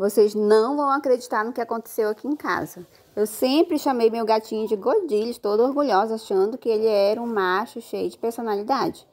Vocês não vão acreditar no que aconteceu aqui em casa. Eu sempre chamei meu gatinho de Godilles, todo orgulhosa, achando que ele era um macho cheio de personalidade.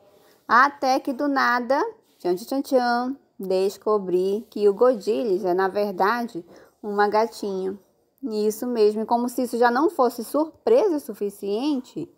Até que do nada, tchan, tchan, tchan, descobri que o Godilles é, na verdade, uma gatinha. Isso mesmo, e como se isso já não fosse surpresa suficiente,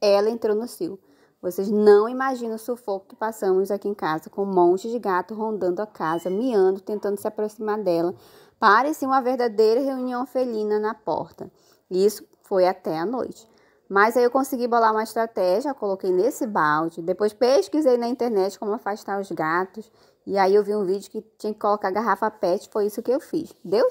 ela entrou no cio. Vocês não imaginam o sufoco que passamos aqui em casa, com um monte de gato rondando a casa, miando, tentando se aproximar dela. Parecia uma verdadeira reunião felina na porta. Isso foi até a noite. Mas aí eu consegui bolar uma estratégia, coloquei nesse balde. Depois pesquisei na internet como afastar os gatos. E aí eu vi um vídeo que tinha que colocar garrafa PET, foi isso que eu fiz. Deu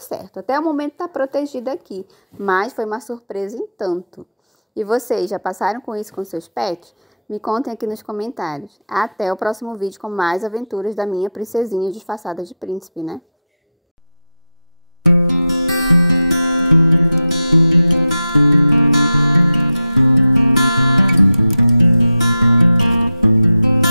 certo, até o momento está protegida aqui, mas foi uma surpresa em tanto. E vocês, já passaram com isso com seus pets? Me contem aqui nos comentários. Até o próximo vídeo com mais aventuras da minha princesinha disfarçada de príncipe, né?